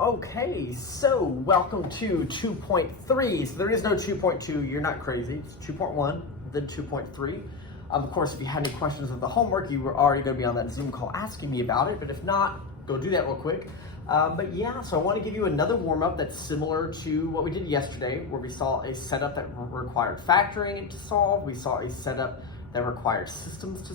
Okay, so welcome to 2.3. So there is no 2.2, you're not crazy. It's 2.1, then 2.3. Of course, if you had any questions with the homework, you were already going to be on that Zoom call asking me about it. But if not, go do that real quick. But yeah, so I want to give you another warm-up that's similar to what we did yesterday, where we saw a setup that required factoring to solve. We saw a setup that required systems to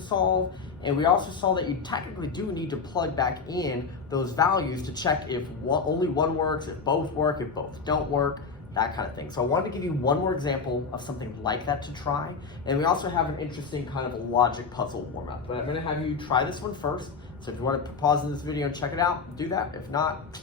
solve. And we also saw that you technically do need to plug back in those values to check if only one works, if both work, if both don't work, that kind of thing. So I wanted to give you one more example of something like that to try. And we also have an interesting kind of a logic puzzle warm-up. But I'm going to have you try this one first. So if you want to pause in this video and check it out, do that. If not,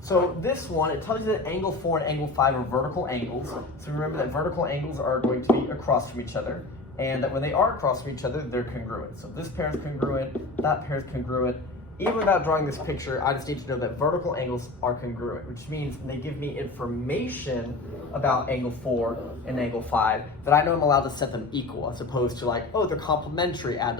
so this one, it tells you that angle 4 and angle 5 are vertical angles. So remember that vertical angles are going to be across from each other, and that when they are across from each other, they're congruent. So this pair is congruent, that pair is congruent. Even without drawing this picture, I just need to know that vertical angles are congruent, which means they give me information about angle 4 and angle 5 that I know I'm allowed to set them equal, as opposed to like, oh, they're complementary, add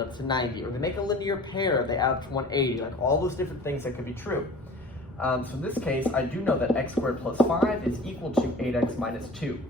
up to 90, or they make a linear pair, they add up to 180, like all those different things that could be true. So in this case, I do know that x squared plus 5 is equal to 8x minus 2.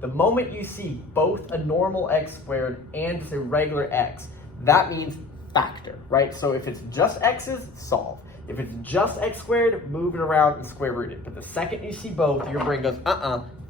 The moment you see both a normal x squared and just a regular x, that means factor, right? So if it's just x's, solve. If it's just x squared, move it around and square root it. But the second you see both, your brain goes,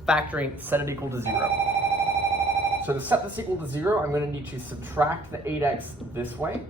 factoring, set it equal to 0. So to set this equal to 0, I'm going to need to subtract the 8x this way.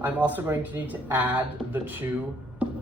I'm also going to need to add the 2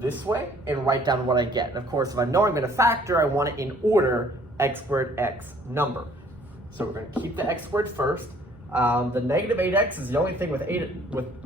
this way and write down what I get. And of course, if I know I'm going to factor, I want it in order x squared x number. So we're going to keep the x squared first. The negative 8x is the only thing with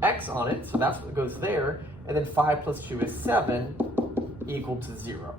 x on it, so that's what goes there. And then 5 plus 2 is 7 equal to 0.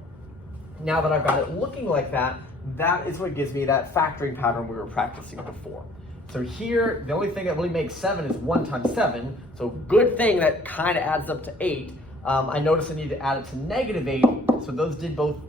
Now that I've got it looking like that, that is what gives me that factoring pattern we were practicing before. So here, the only thing that really makes 7 is 1 times 7. So good thing that kind of adds up to 8. I noticed I need to add it to negative 8, so those did both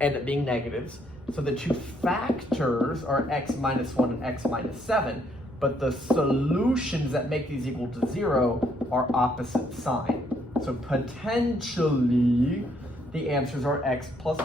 end up being negatives. So the two factors are x minus 1 and x minus 7, but the solutions that make these equal to 0 are opposite sign. So potentially, the answers are x equals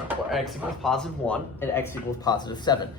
positive 1 and x equals positive 7.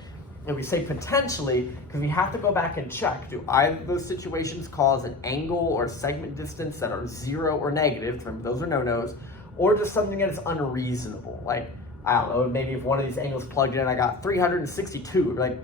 And we say potentially because we have to go back and check, do either of those situations cause an angle or segment distance that are 0 or negative, remember those are no-nos, or just something that is unreasonable, like, I don't know, maybe if one of these angles plugged in, I got 362, like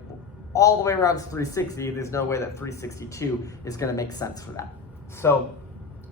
all the way around is 360, there's no way that 362 is going to make sense for that. So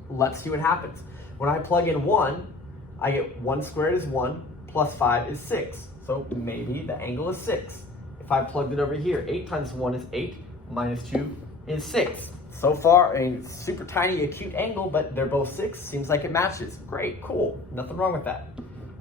let's see what happens. When I plug in 1, I get 1 squared is 1, plus 5 is 6, so maybe the angle is 6. If I plugged it over here, 8 times 1 is 8, minus 2 is 6. So far, a super tiny acute angle, but they're both 6. Seems like it matches. Great, cool. Nothing wrong with that.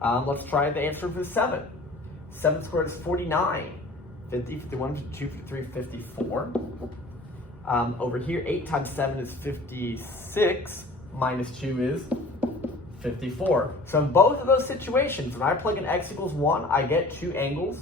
Let's try the answer for 7. 7 squared is 49. 50, 51, 52, 53, 54. Over here, 8 times 7 is 56. Minus 2 is 54. So in both of those situations, when I plug in x equals 1, I get 2 angles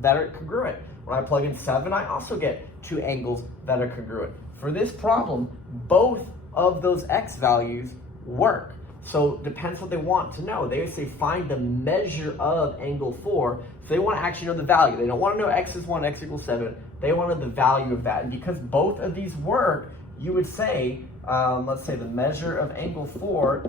that are congruent. When I plug in 7, I also get 2 angles that are congruent. For this problem, both of those x values work. So depends what they want to know. They say find the measure of angle 4. So they want to actually know the value. They don't want to know x is 1, x equals 7. They want to know the value of that. And because both of these work, you would say, let's say the measure of angle 4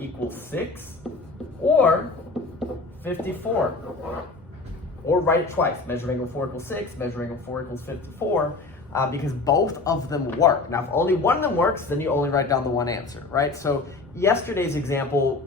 equals 6 or 54. Or write it twice. Measure of angle 4 equals 6, measure of angle 4 equals 54, because both of them work. Now, if only one of them works, then you only write down the one answer, right? So yesterday's example,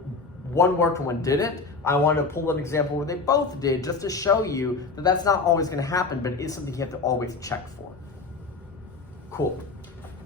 one worked and one didn't. I wanted to pull an example where they both did just to show you that that's not always going to happen, but it is something you have to always check for. Cool.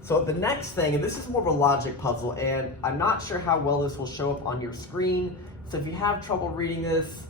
So the next thing, and this is more of a logic puzzle, and I'm not sure how well this will show up on your screen. So if you have trouble reading this,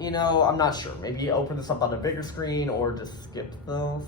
you know, I'm not sure. Maybe you open this up on a bigger screen or just skip those.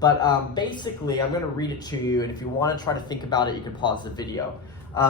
But basically, I'm going to read it to you, and if you want to try to think about it, you can pause the video.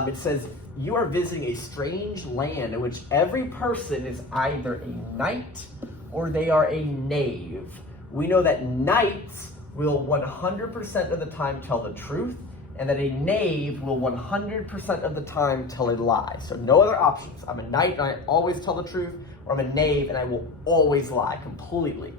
It says, you are visiting a strange land in which every person is either a knight or they are a knave. We know that knights will 100% of the time tell the truth, and that a knave will 100% of the time tell a lie. So no other options. I'm a knight and I always tell the truth, or I'm a knave and I will always lie completely.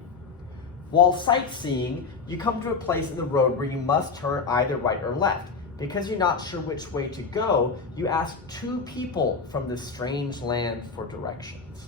While sightseeing, you come to a place in the road where you must turn either right or left. Because you're not sure which way to go, you ask two people from this strange land for directions.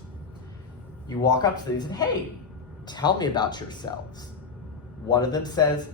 You walk up to them and say, hey, tell me about yourselves. One of them says,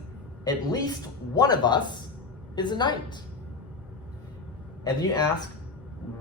at least one of us is a knight. And then you ask,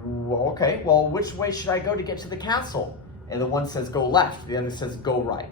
well, okay, well, which way should I go to get to the castle? And the one says, go left. The other says, go right.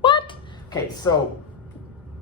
What? Okay, so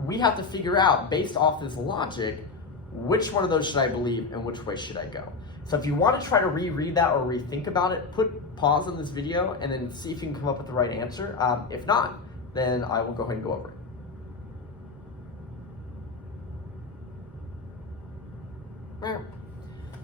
we have to figure out, based off this logic, which one of those should I believe and which way should I go? So if you want to try to reread that or rethink about it, put pause on this video and then see if you can come up with the right answer. If not, then I will go ahead and go over it.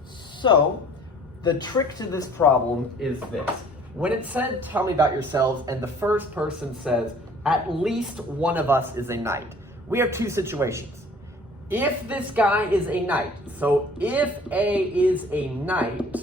So the trick to this problem is this. When it said, tell me about yourselves, and the first person says, at least one of us is a knight, we have two situations. If this guy is a knight, so if A is a knight,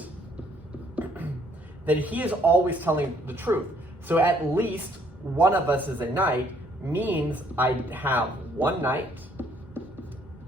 then he is always telling the truth. So at least one of us is a knight means I have one knight,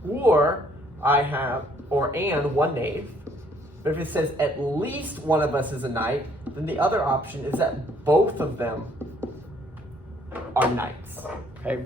or and one knave. But if it says at least one of us is a knight, then the other option is that both of them are knights. Okay?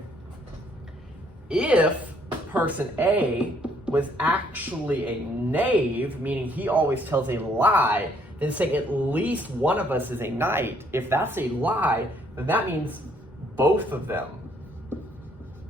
If person A was actually a knave, meaning he always tells a lie, then saying at least one of us is a knight, if that's a lie, then that means both of them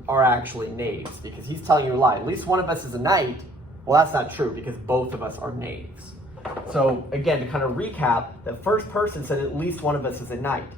are actually knaves, because he's telling you a lie. At least one of us is a knight. Well, that's not true, because both of us are knaves. So again, to kind of recap, the first person said at least one of us is a knight.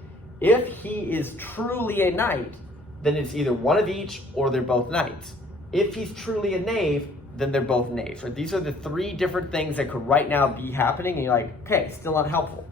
If he is truly a knight, then it's either one of each or they're both knights. If he's truly a knave, then they're both knaves. Right? These are the three different things that could right now be happening, and you're like, okay, still not helpful.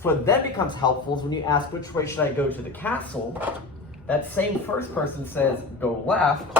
So what then becomes helpful is when you ask which way should I go to the castle, that same first person says go left,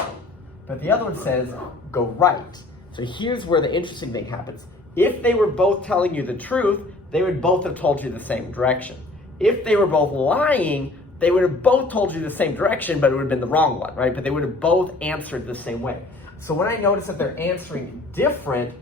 but the other one says go right. So here's where the interesting thing happens. If they were both telling you the truth, they would both have told you the same direction. If they were both lying, they would have both told you the same direction, but it would have been the wrong one, right? But they would have both answered the same way. So when I notice that they're answering different,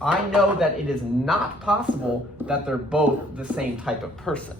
I know that it is not possible that they're both the same type of person.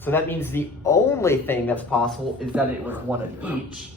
So that means the only thing that's possible is that it was one of each.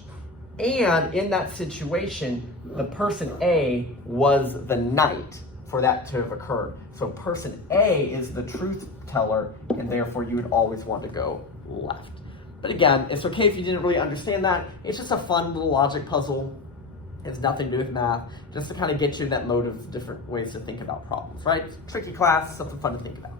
And in that situation, the person A was the knight for that to have occurred. So person A is the truth teller, and therefore you would always want to go left. But again, it's okay if you didn't really understand that. It's just a fun little logic puzzle. It's nothing to do with math, just to kind of get you in that mode of different ways to think about problems, right? Tricky class, something fun to think about.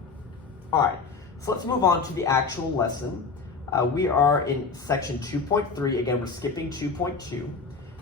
All right, so let's move on to the actual lesson. We are in section 2.3. Again, we're skipping 2.2,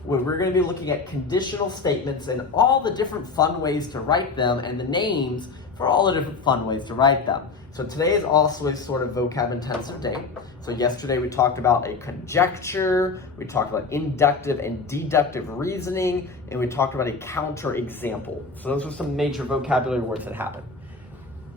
where we're going to be looking at conditional statements and all the different fun ways to write them and the names for all the different fun ways to write them. So today is also a sort of vocab intensive day. So yesterday we talked about a conjecture, we talked about inductive and deductive reasoning, and we talked about a counter example. So those are some major vocabulary words that happen.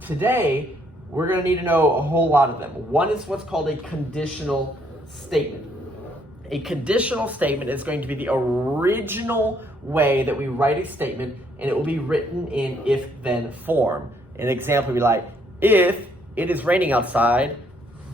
Today, we're going to need to know a whole lot of them. One is what's called a conditional statement. A conditional statement is going to be the original way that we write a statement, and it will be written in if-then form. An example would be like, if it is raining outside,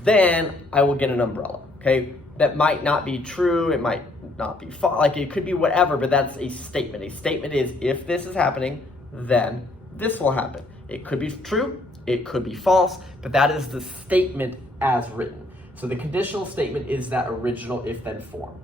then I will get an umbrella. Okay, that might not be true. It might not be false. Like it could be whatever, but that's a statement. A statement is if this is happening, then this will happen. It could be true. It could be false, but that is the statement as written. So the conditional statement is that original if-then form.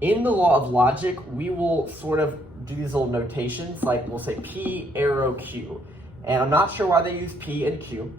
In the law of logic, we will sort of do these little notations, like we'll say P arrow Q. And I'm not sure why they use P and Q,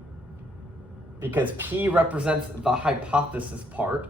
because P represents the hypothesis part,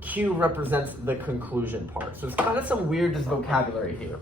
Q represents the conclusion part. So it's kind of some weird vocabulary here.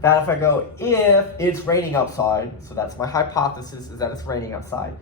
That if I go, if it's raining outside, so that's my hypothesis is that it's raining outside,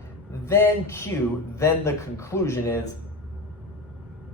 then Q, then the conclusion is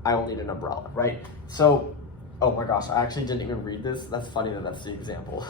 I will need an umbrella, right? So Oh my gosh, I actually didn't even read this. That's funny that that's the example.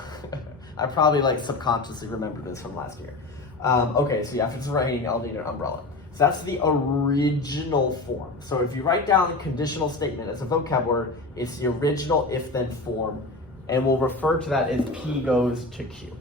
I probably like subconsciously remembered this from last year. Okay, so yeah, if it's raining, I'll need an umbrella. So that's the original form. So if you write down the conditional statement as a vocab word, it's the original if-then form, and we'll refer to that as P goes to Q.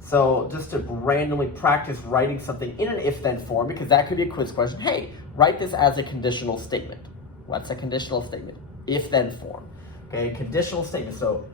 So just to randomly practice writing something in an if-then form, because that could be a quiz question. Hey, write this as a conditional statement. What's a conditional statement? If-then form. Okay, conditional statement. So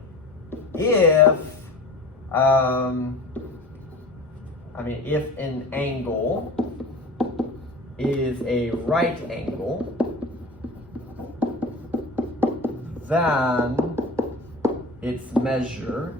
if, if an angle is a right angle, then its measure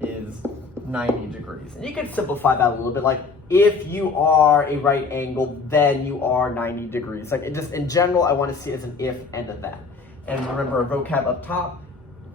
is 90 degrees. And you can simplify that a little bit, like if you are a right angle, then you are 90 degrees. Like it just in general, I want to see it as an if and a then. And remember a vocab up top,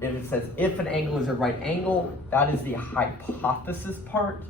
if it says if an angle is a right angle, that is the hypothesis part.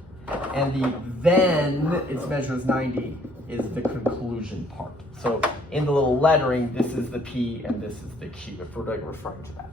And the then its measure is 90 is the conclusion part. So in the little lettering, this is the P and this is the Q if we're like referring to that.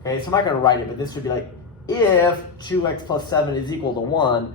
Okay, so I'm not going to write it, but this would be like if 2x plus 7 is equal to 1,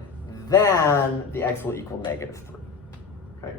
then the x will equal negative 3. Okay.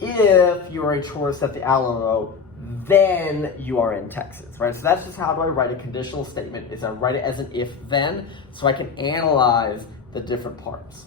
If you are a tourist at the Alamo, then you are in Texas, right? So that's just how do I write a conditional statement, is I write it as an if-then, so I can analyze the different parts.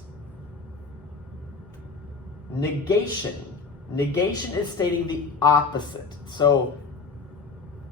Negation. Negation is stating the opposite. So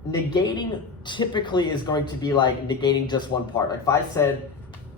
negating typically is going to be like negating just one part. Like if I said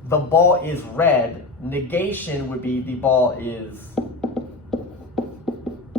the ball is red, negation would be the ball is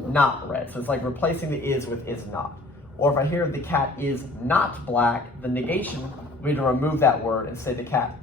not red. So it's like replacing the is with is not. Or if I hear the cat is not black, the negation would be to remove that word and say the cat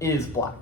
is black.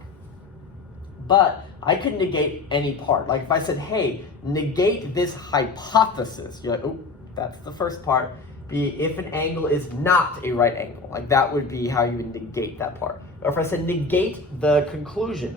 But I could negate any part. Like if I said, hey, negate this hypothesis, you're like, oh, that's the first part. Be if an angle is not a right angle. Like that would be how you would negate that part. Or if I said negate the conclusion,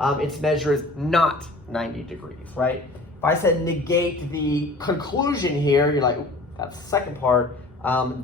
its measure is not 90 degrees, right? If I said negate the conclusion here, you're like, that's the second part,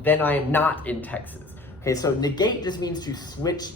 then I am not in Texas. Okay, so negate just means to switch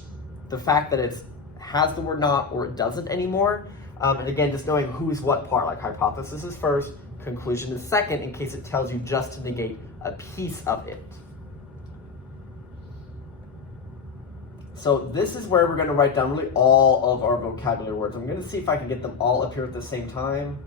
the fact that it has the word not or it doesn't anymore. And again, just knowing who's what part, like hypothesis is first, conclusion is second, in case it tells you just to negate a piece of it. So this is where we're going to write down really all of our vocabulary words. I'm going to see if I can get them all up here at the same time.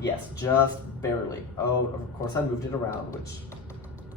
Yes, just barely. Oh, of course I moved it around, which,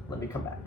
let me come back.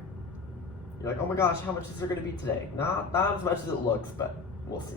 You're like, oh my gosh, how much is there going to be today? Not as much as it looks, but we'll see.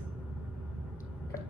Okay.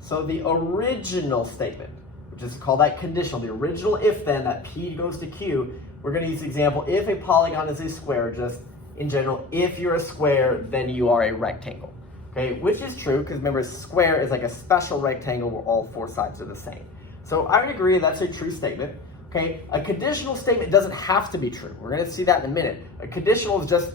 So the original statement, which is called that conditional, the original if-then, that P goes to Q, we're going to use the example, if a polygon is a square, just in general, if you're a square, then you are a rectangle. Okay, which is true, because remember, a square is like a special rectangle where all four sides are the same. So I would agree that's a true statement. Okay, a conditional statement doesn't have to be true. We're going to see that in a minute. A conditional is just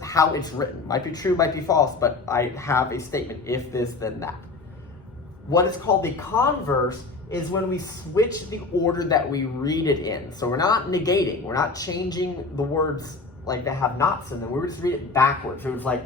how it's written. Might be true, might be false, but I have a statement, if this, then that. What is called the converse is when we switch the order that we read it in. So we're not negating, we're not changing the words like that have nots in them. We just read it backwards. So it's like,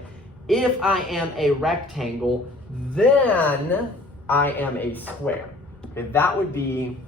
if I am a rectangle, then I am a square. Okay, that would be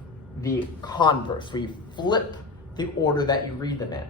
the converse, where you flip the order that you read them in.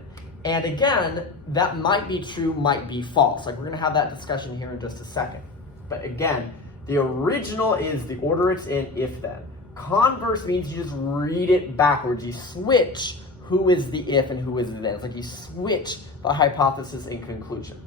And again, that might be true, might be false. Like we're going to have that discussion here in just a second. But again, the original is the order it's in, if then. Converse means you just read it backwards. You switch who is the if and who is the then. It's like you switch the hypothesis and conclusion.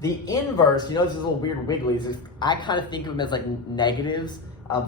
The inverse, you know, these little weird wigglies, I kind of think of them as like negatives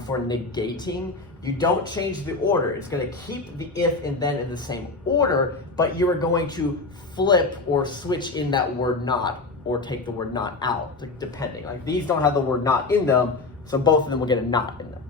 for negating. You don't change the order. It's going to keep the if and then in the same order, but you are going to flip or switch in that word not, or take the word not out, depending. Like these don't have the word not in them, so both of them will get a not in them.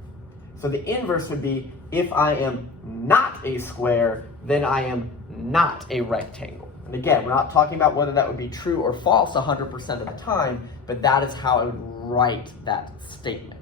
So the inverse would be, if I am not a square, then I am not a rectangle. And again, we're not talking about whether that would be true or false 100% of the time, but that is how I would write that statement.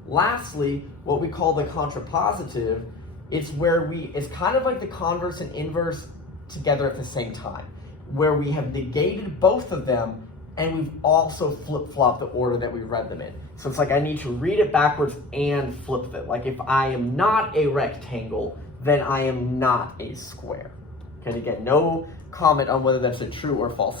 Lastly, what we call the contrapositive, it's where it's kind of like the converse and inverse together at the same time, where we have negated both of them and we've also flip-flopped the order that we read them in. So it's like I need to read it backwards and flip it. Like if I am not a rectangle, then I am not a square. Okay, and again, no comment on whether that's a true or false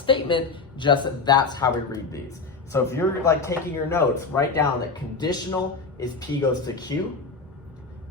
statement, just that's how we read these. So if you're like taking your notes, write down that conditional is P goes to Q,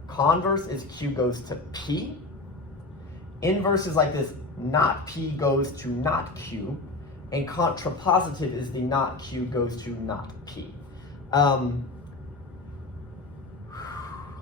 converse is Q goes to P, inverse is like this, not P goes to not Q, and contrapositive is the not Q goes to not P.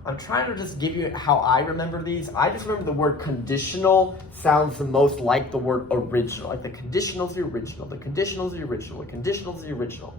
I'm trying to just give you how I remember these. I just remember the word conditional sounds the most like the word original. Like the conditional is the original, the conditional is the original, the conditional is the original.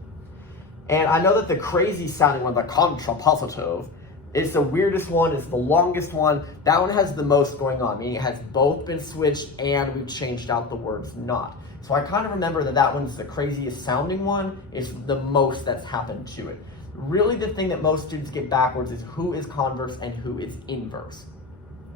And I know that the crazy sounding one, the contrapositive, is the weirdest one, is the longest one. That one has the most going on, meaning it has both been switched and we've changed out the words not. So I kind of remember that one's the craziest sounding one. It's the most that's happened to it. Really the thing that most students get backwards is who is converse and who is inverse.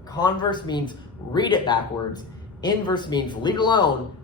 Converse means read it backwards. Inverse means leave it alone,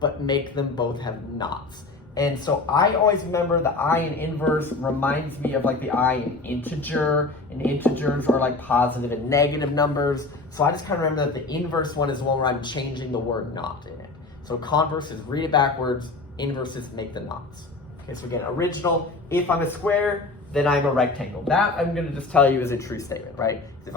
but make them both have nots. And so I always remember the I in inverse reminds me of like the I in integer, and integers are like positive and negative numbers. So I just kind of remember that the inverse one is the one where I'm changing the word not in it. So converse is read it backwards, inverse is make the knots. Okay, so again, original, if I'm a square, then I'm a rectangle. That I'm going to just tell you is a true statement, right? If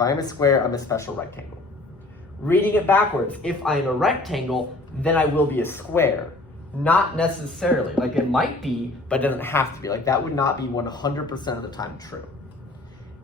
I am a square, I'm a special rectangle. Reading it backwards, if I am a rectangle, then I will be a square. Not necessarily. Like it might be, but it doesn't have to be. Like that would not be 100% of the time true.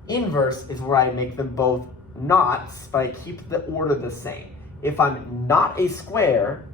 Inverse is where I make them both knots, but I keep the order the same. If I'm not a square,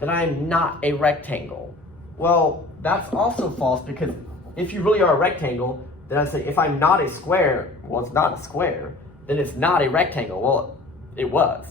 then I am not a rectangle. Well, that's also false, because if you really are a rectangle, then I'd say if I'm not a square, well, it's not a square, then it's not a rectangle. Well, it was.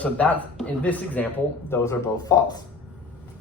So that's, in this example, those are both false.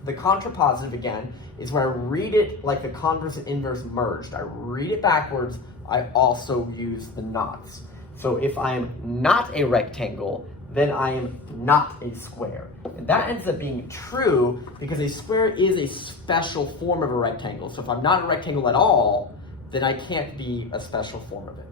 The contrapositive, again, is where I read it like the converse and inverse merged. I read it backwards, I also use the knots. So if I am not a rectangle, then I am not a square. And that ends up being true because a square is a special form of a rectangle. So if I'm not a rectangle at all, then I can't be a special form of it.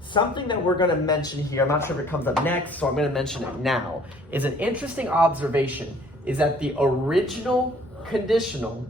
Something that we're going to mention here, I'm not sure if it comes up next, so I'm going to mention it now, is an interesting observation is that the original conditional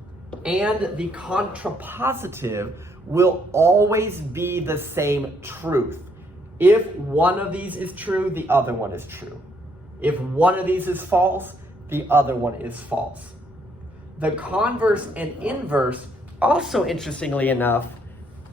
and the contrapositive will always be the same truth. If one of these is true, the other one is true. If one of these is false, the other one is false. The converse and inverse, also interestingly enough,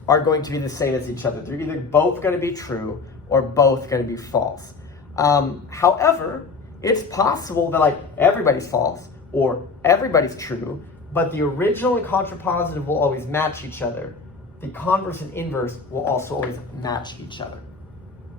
are going to be the same as each other. They're either both going to be true or both going to be false. However, it's possible that like everybody's false or everybody's true, but the original and contrapositive will always match each other. The converse and inverse will also always match each other.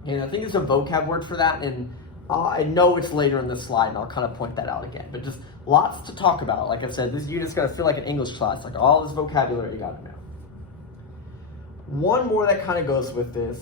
And I think there's a vocab word for that, and I know it's later in the slide, and I'll kind of point that out again. But just lots to talk about. Like I said, this unit's going to feel like an English class, like all this vocabulary you got to know. One more that kind of goes with this.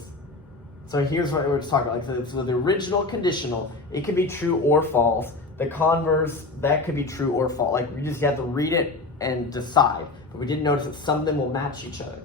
So here's what we're just talking about. Like, so the original conditional, it can be true or false. The converse, that could be true or false. Like we just have to read it and decide. But we didn't notice that some of them will match each other.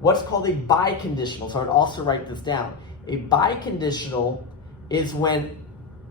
What's called a biconditional, so I would also write this down. A biconditional is when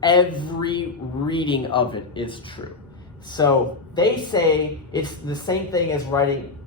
every reading of it is true. So they say it's the same thing as writing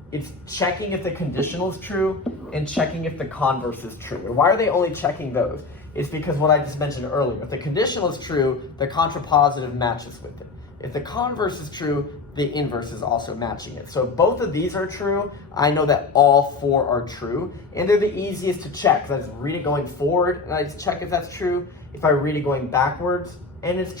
it's checking if the conditional is true and checking if the converse is true. And why are they only checking those? It's because what I just mentioned earlier. If the conditional is true, the contrapositive matches with it. If the converse is true, the inverse is also matching it. So if both of these are true, I know that all four are true, and they're the easiest to check. So I just read it going forward, and I just check if that's true. If I read it going backwards, and it's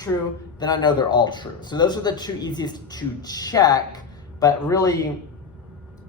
true, then I know they're all true. So those are the two easiest to check, but really,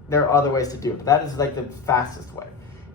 there are other ways to do it. But that is like the fastest way.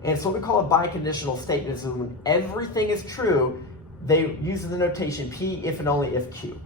And so what we call a biconditional statement is when everything is true, they use the notation P if and only if Q.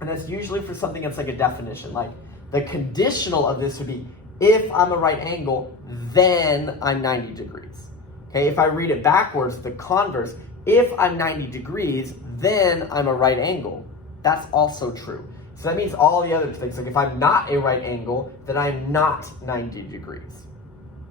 And that's usually for something that's like a definition. Like the conditional of this would be, if I'm a right angle, then I'm 90 degrees. Okay, if I read it backwards, the converse, if I'm 90 degrees, then I'm a right angle. That's also true. So that means all the other things, like if I'm not a right angle, then I'm not 90 degrees.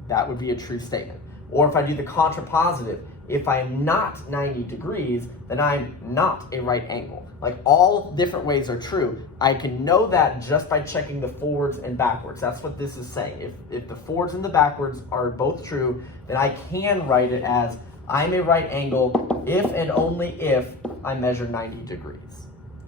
That would be a true statement. Or if I do the contrapositive, if I'm not 90 degrees, then I'm not a right angle. Like all different ways are true. I can know that just by checking the forwards and backwards. That's what this is saying. If the forwards and the backwards are both true, then I can write it as I'm a right angle if and only if I measure 90 degrees.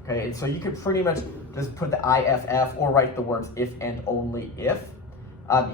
Okay, and so you could pretty much just put the IFF or write the words if and only if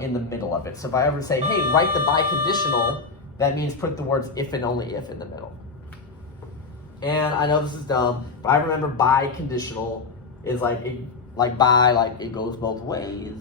in the middle of it. So if I ever say, hey, write the biconditional, that means put the words if and only if in the middle. And I know this is dumb, but I remember biconditional is like it goes both ways,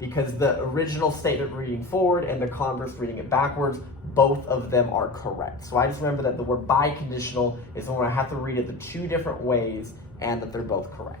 because the original statement reading forward and the converse reading it backwards, both of them are correct. So I just remember that the word biconditional is when I have to read it the two different ways and that they're both correct.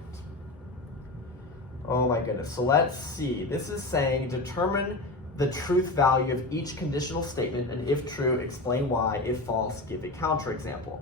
Oh my goodness. So let's see. This is saying determine the truth value of each conditional statement, and if true, explain why. If false, give a counterexample.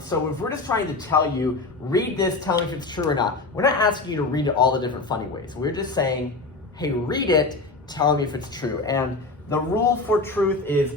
So if we're just trying to tell you, read this, tell me if it's true or not. We're not asking you to read it all the different funny ways. We're just saying, hey, read it, tell me if it's true. And the rule for truth is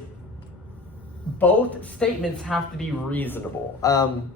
both statements have to be reasonable. I'm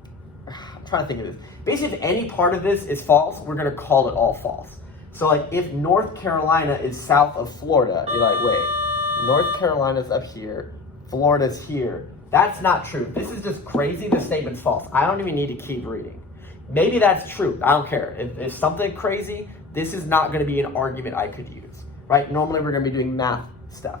trying to think of this. Basically, if any part of this is false, we're going to call it all false. So like if North Carolina is south of Florida, you're like, wait, North Carolina's up here, Florida's here. That's not true. This is just crazy. The statement's false. I don't even need to keep reading. Maybe that's true. I don't care. If something crazy, this is not going to be an argument I could use, right? Normally we're going to be doing math stuff.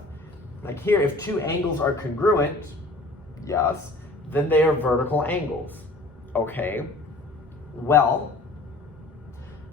Like here, if two angles are congruent, yes, then they are vertical angles. Okay, well,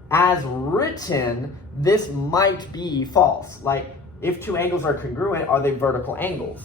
as written, this might be false. Like, if two angles are congruent, are they vertical angles?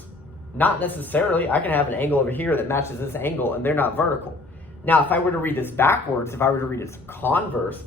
Not necessarily. I can have an angle over here that matches this angle, and they're not vertical. Now, if I were to read this backwards, if I were to read its converse,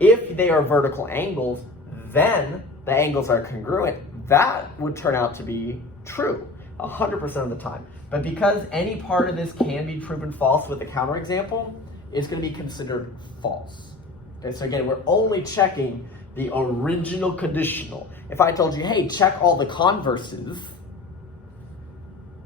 if they are vertical angles, then the angles are congruent. That would turn out to be true 100% of the time. But because any part of this can be proven false with a counterexample, it's going to be considered false. Okay, so again, we're only checking the original conditional. If I told you, hey, check all the converses,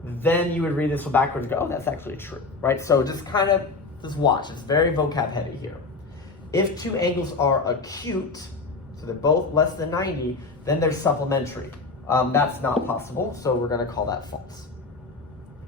then you would read this one backwards and go, oh, that's actually true, right? So just watch. It's very vocab heavy here. If two angles are acute, so they're both less than 90, then they're supplementary. That's not possible, so we're going to call that false.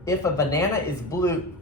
If a banana is blue,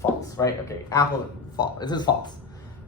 false, right? Okay, apple, false. This is false.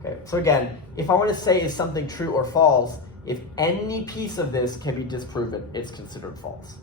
Okay, so again, if I want to say is something true or false, if any piece of this can be disproven, it's considered false.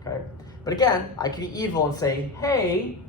Okay, but again, I can be evil and say, hey,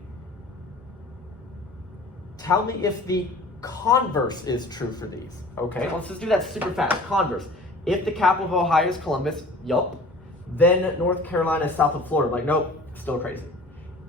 tell me if the converse is true for these. Okay, let's just do that super fast. Converse. If the capital of Ohio is Columbus, yup. Then North Carolina is south of Florida. Like, nope, still crazy.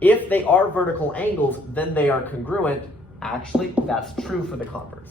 If they are vertical angles, then they are congruent. Actually, that's true for the converse.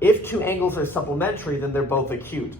If two angles are supplementary, then they're both acute.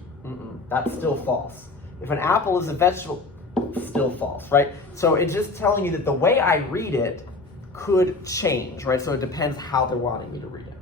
That's still false. If an apple is a vegetable, still false, right? So it's just telling you that the way I read it could change, right? So it depends how they're wanting me to read it.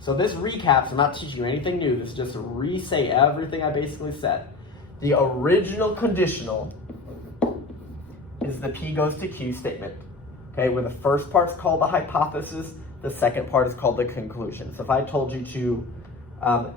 So this recaps, I'm not teaching you anything new. This is just to re-say everything I basically said. The original conditional is the P goes to Q statement, okay, where the first part's called the hypothesis, the second part is called the conclusion. So if I told you to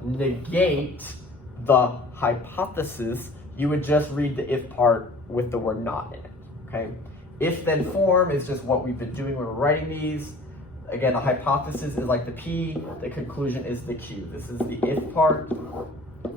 negate the hypothesis, you would just read the if part with the word not in it, okay? If then form is just what we've been doing when we're writing these. Again, the hypothesis is like the P, the conclusion is the Q. This is the if part,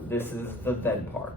this is the then part.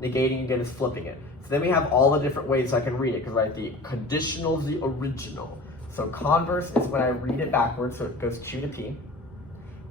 Negating again is flipping it. So then we have all the different ways I can read it, because right, the conditional is the original. So converse is when I read it backwards, so it goes Q to P.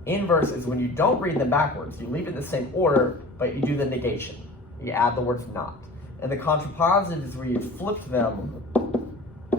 Inverse is when you don't read them backwards. You leave it in the same order, but you do the negation. You add the words not. And the contrapositive is where you flipped them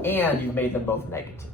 and you've made them both negative.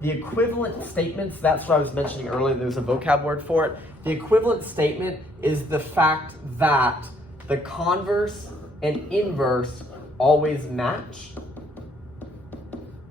The equivalent statements, that's what I was mentioning earlier, there's a vocab word for it. The equivalent statement is the fact that the converse and inverse always match,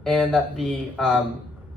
and that the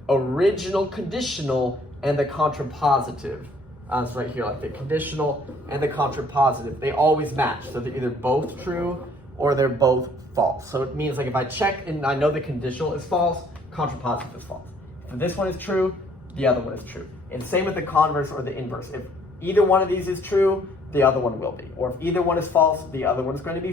original conditional and the contrapositive, it's right here, like the conditional and the contrapositive, they always match. So they're either both true or they're both false. So it means like if I check and I know the conditional is false, contrapositive is false. If this one is true, the other one is true. And same with the converse or the inverse. If either one of these is true, the other one will be. Or if either one is false, the other one is going to be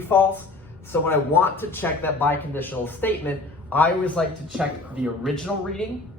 false. So when I want to check that biconditional statement, I always like to check the original reading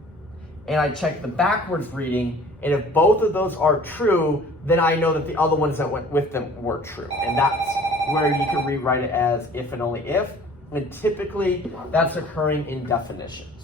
and I check the backwards reading. And if both of those are true, then I know that the other ones that went with them were true. And that's where you can rewrite it as if and only if. And typically that's occurring in definitions.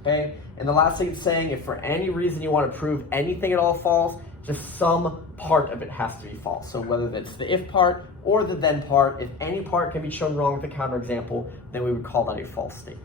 Okay? And the last thing it's saying, if for any reason you want to prove anything at all false, just some part of it has to be false. So whether it's the if part or the then part, if any part can be shown wrong with a counterexample, then we would call that a false statement.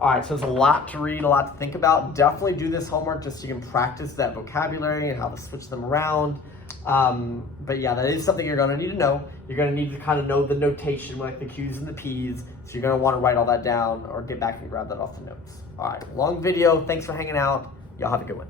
All right, so there's a lot to read, a lot to think about. Definitely do this homework just so you can practice that vocabulary and how to switch them around. But yeah, that is something you're going to need to know. You're going to need to kind of know the notation, like the Q's and the P's. So you're going to want to write all that down or get back and grab that off the notes. All right, long video. Thanks for hanging out. Y'all have a good one.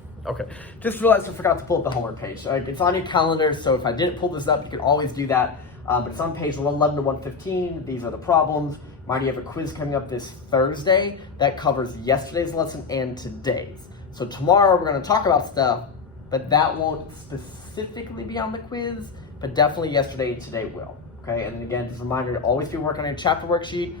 Okay, just realized I forgot to pull up the homework page. It's on your calendar, so if I didn't pull this up, you can always do that. But it's on page 111 to 115. These are the problems. Mind you, have a quiz coming up this Thursday that covers yesterday's lesson and today's. So tomorrow we're going to talk about stuff, but that won't specifically be on the quiz, but definitely yesterday and today will. Okay, and again, just a reminder to always be working on your chapter worksheet.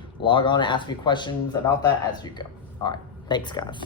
Log on and ask me questions about that as you go. All right, thanks guys.